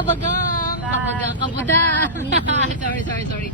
kabagang. Kabudang. Sorry.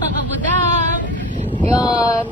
Kabudang. Yun.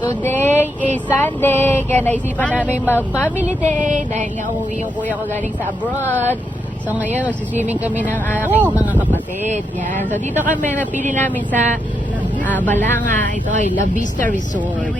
Today is Sunday. Kaya naisipan namin mag-family day. Dahil nga umuwi yung kuya ko galing sa abroad. So ngayon, magsiswimming kami ng aking mga kapatid. Yan. So dito kami, napili namin sa Balanga. Ito ay La Vista Resort.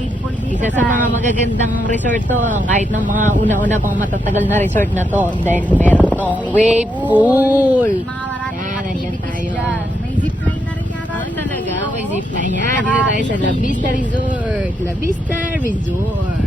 Isa sa mga magagandang resort to. Kahit ng mga una-una pang matatagal na resort na to. Dahil meron tong wave pool. Mga maraming Yan, nandyan activities tayo. dyan. May zipline na rin yata. Oh, talaga? May zipline. Yan, dito tayo sa La Vista Resort. La Vista Resort.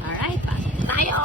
Alright, pasok tayo!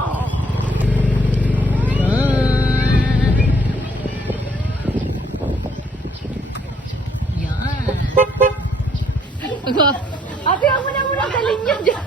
Ate, ako muna dalhin nyo dyan.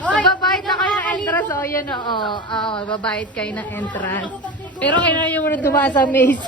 Magbabayad na kayo ng entrance. O, yan o. Magbabayad kayo ng entrance. Pero kailangan nyo muna dumaan sa maze.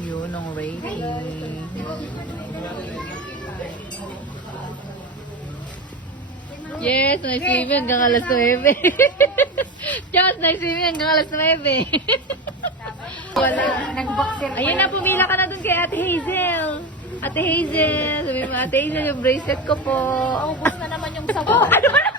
Yun ang rating. Yes, nag-swimming hanggang alas 9. Diyos, nag-swimming hanggang alas 9. Wala. Nag-boxer. Ayun na, pumila ka na dun kay Ate Hazel. Ate Hazel, sabi mo, Ate Hazel, yung bracelet ko po. Ubus na naman yung sabaw. Ano ba naman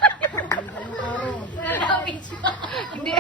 Hindi.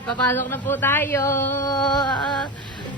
Papasok na po tayo.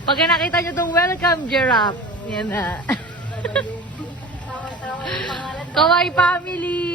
Pag nakita nyo itong welcome giraffe, yan na. Kawai family!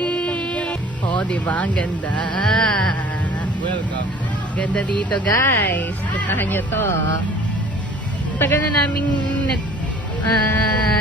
Oh, diba? Ang ganda. Welcome. Ganda dito, guys. Puntahan nyo to. Tagal na naming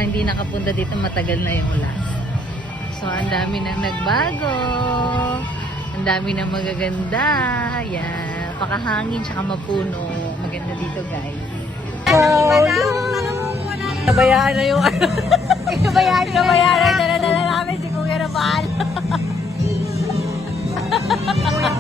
hindi nakapunta dito. Matagal na yung last. So, ang dami nang nagbago. Ang dami nang magaganda. Yan. Pakahangin, tsaka mapuno. Maganda dito, guys. Nabayaan na yung Nabayaan na. Dala-dala namin si Kuya na bahala.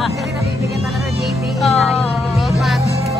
Kasi nabibigyan talaga ng JP.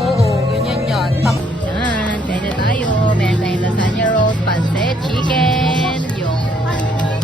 Oo, ganyan yan. Yan, kaya na tayo. Meron tayong lasagna rolls, pancit, chicken, yung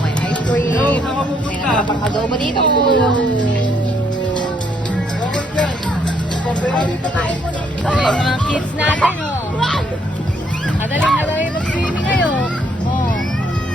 may ice cream. May nakapag-adobo dito. May mga kids natin, oh. Kadali mag-swimming ngayon. Oh.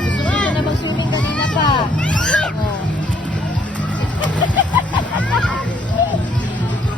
Gusto na mag-swimming kanina pa. Oh.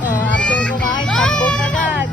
After kumain, tambong agad.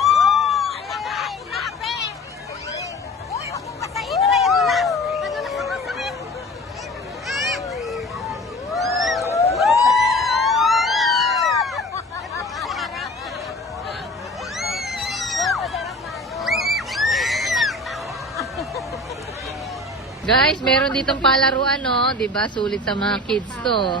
Guys, meron ditong palaruan, no? Diba? Sulit sa mga kids to.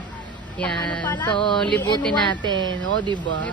Yan. So, libutin natin. O, diba?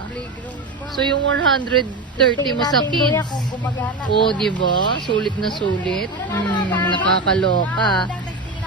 So, yung 130 mo sa kids. O, diba? Sulit na sulit. Nakakaloka.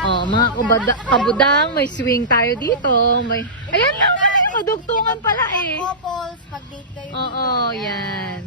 Oh, mga kabudang, may swing tayo dito. May... Ayan lang pala, madugtungan pala eh. Couples, pag-date kayo. Oo, yan.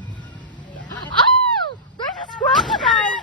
Oh! There's a crocodile!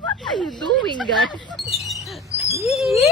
What are you doing, guys? Hindi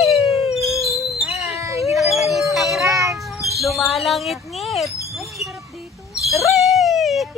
na kayo mag-stop ranch. Lumalangit-ngit. Ay, sarap dito. Aray!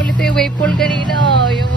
Ulit yung wave pool kanina, oh. Yung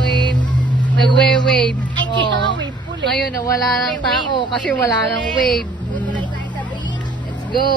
nagwe-wave. Ay, kaya nga Oh. wave pool eh. Ngayon, wala nang tao kasi wala nang wave. Wala tayo sa bridge. Let's go!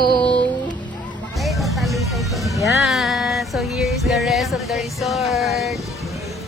Okay, totalisay ko. Yan. So, here is the rest of the resort.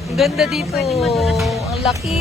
Ang ganda dito. Ang laki.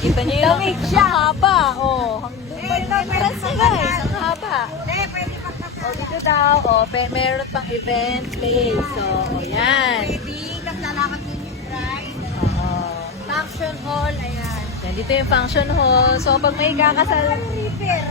Kita niyo yun? Lamig siya. Ang haba. Oh. Hanggang guys. Ang haba. Pwede magkakaroon. Oh, dito daw. Oh, meron pang event place. So, yan. Pwede, naglalakad din yung bride. Oo. Function hall, ayan. Yan, dito yung function hall. So, pag may ikakasal,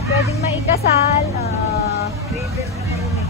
pwedeng maikasal.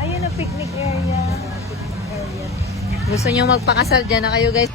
Ayun ang picnic area. Gusto nyo magpakasal, dyan na kayo guys.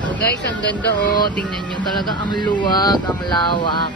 So guys, ang ganda oh. Tingnan nyo talaga ang luwag, ang lawak.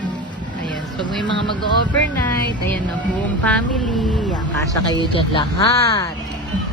Ayan. So may mga mag-overnight. Ayan na, buong family. Yan, kasya kayo dyan lahat.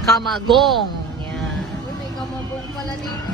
Kamagong. Yan. Uy, may kamabong pala dito.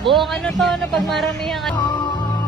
Buong ano to, na pagmaramihan.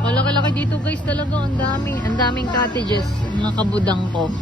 Malaki-laki dito guys talaga. Ang daming cottages. Mga kabudang ko.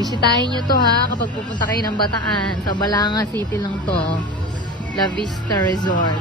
Bisitahin nyo to ha kapag pupunta kayo ng Bataan. Sa Balanga City lang to. La Vista Resort.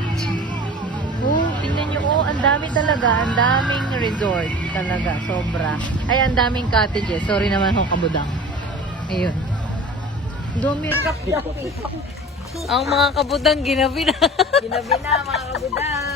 Oh, tingnan nyo. Oh, ang dami talaga. Ang daming resort talaga. Sobra. Ay, ang daming cottages. Sorry naman ho, kabudang. Ayun. Dumi ang mga kabudang ginabi na. Ginabi na, mga kabudang.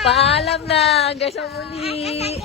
Paalam na. Hanggang sa muli.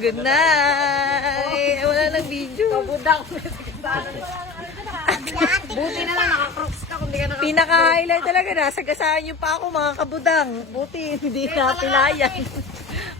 Good night. Wala nang video. Kabudang. Buti na lang, naka-crocs ka kung di ka naka-crocs. Pinaka-highlight talaga. Nasagasaan niyo pa ako mga kabudang. Buti, hindi na pilayan.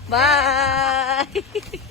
Bye!